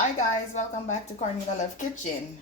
Hi guys, welcome back to CORNELIALOVE KITCHEN.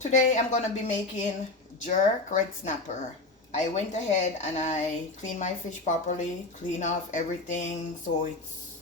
Today I'm gonna be making jerk red snapper. I went ahead and I cleaned my fish properly, clean off everything so it's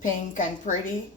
pink and pretty.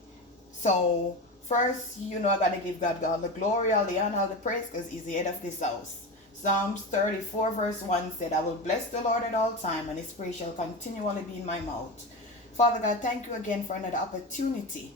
So first, I gotta give God all the glory, all the honor, all the praise, because He's the head of this house. Psalms 34 verse 1 said, I will bless the Lord at all time, and His praise shall continually be in my mouth. Father God, thank you again for another opportunity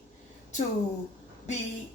to be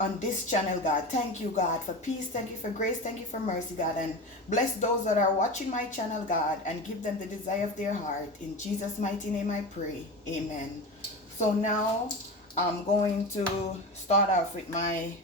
on this channel, God. Thank you, God, for peace. Thank you for grace. Thank you for mercy, God. And bless those that are watching my channel, God, and give them the desire of their heart. In Jesus' mighty name I pray. Amen. So now I'm going to start off with my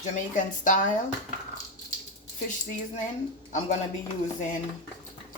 Jamaican style fish seasoning. I'm going to be using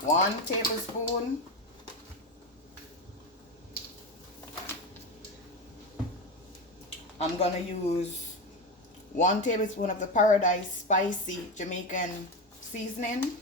1 tablespoon. I'm going to use 1 tablespoon of the Paradise Spicy Jamaican seasoning.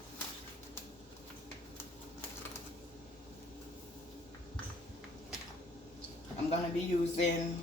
I'm going to be using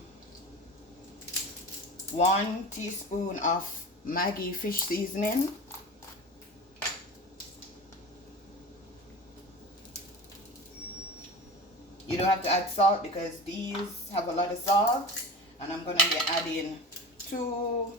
1 teaspoon of Maggie fish seasoning. You don't have to add salt because these have a lot of salt. And I'm going to be adding 2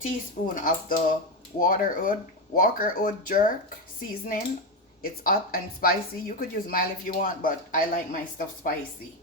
teaspoons of the Walkerswood jerk seasoning. It's hot and spicy. You could use mild if you want, but I like my stuff spicy.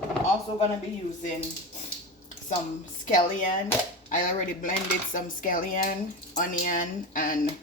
I'm also going to be using some scallion. I already blended some scallion, onion, and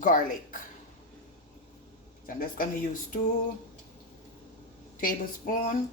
garlic. So I'm just going to use 2 tablespoons.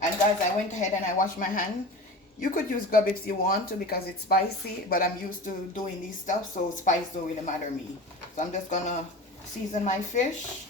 And guys, I went ahead and I washed my hand. You could use glove if you want to because it's spicy, but I'm used to doing these stuff, so spice don't really matter me. So I'm just going to season my fish.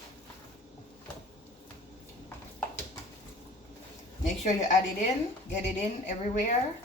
Make sure you add it in, get it in everywhere.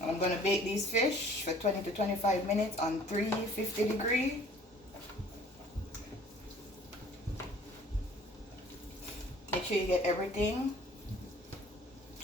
I'm going to bake these fish for 20 to 25 minutes on 350 degrees. Make sure you get everything,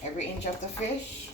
every inch of the fish.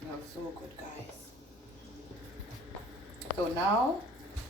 Smells so good, guys. So now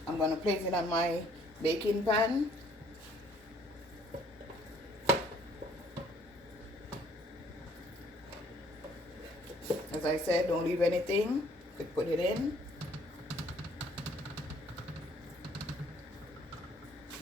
I'm going to place it on my baking pan. As I said, don't leave anything. You could put it in.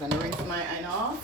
I'm going to rinse my iron off.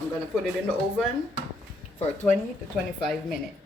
I'm going to put it in the oven for 20 to 25 minutes.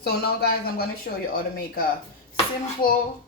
So now guys, I'm going to show you how to make a simple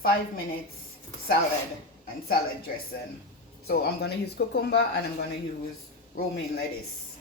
5 minutes salad and salad dressing. So I'm going to use cucumber and I'm going to use romaine lettuce.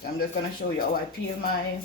So I'm just going to show you how I peel my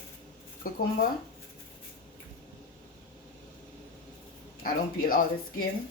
cucumber. I don't peel all the skin.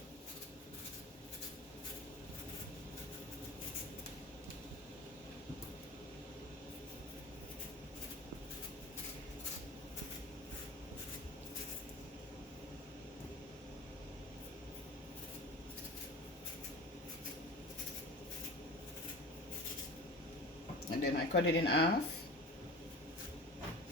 And then I cut it in half.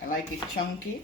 I like it chunky.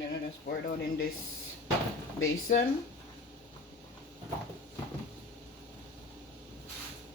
And then I just pour it out in this basin.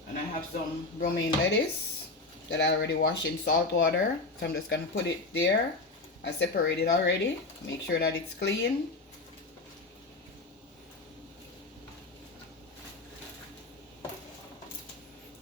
And I have some romaine lettuce that I already washed in salt water. So I'm just gonna put it there. I separated it already. Make sure that it's clean.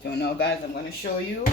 So now guys, I'm gonna show you.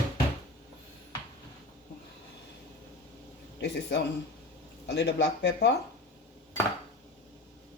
This is a little black pepper.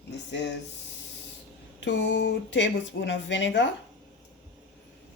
This is 2 tablespoons of vinegar.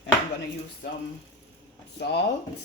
And I'm gonna use some salt.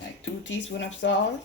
Like 2 teaspoons of salt.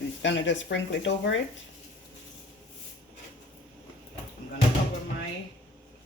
I'm just gonna just sprinkle it over it. I'm gonna cover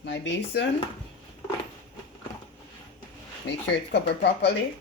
my basin. Make sure it's covered properly.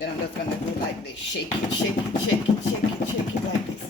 Then I'm just gonna do like this. Shake it, shake it, shake it, shake it, shake it like this.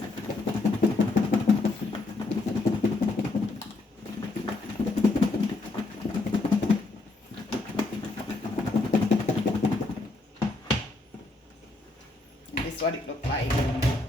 This is what it looks like.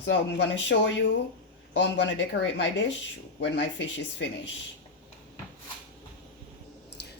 So I'm gonna show you how I'm gonna decorate my dish when my fish is finished.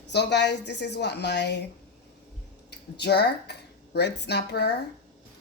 So guys, this is what my jerk red snapper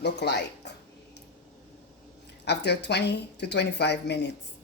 look like after 20 to 25 minutes.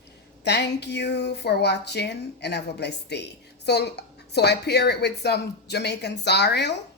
Thank you for watching and have a blessed day. So I pair it with some Jamaican sorrel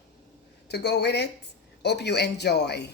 to go with it. Hope you enjoy.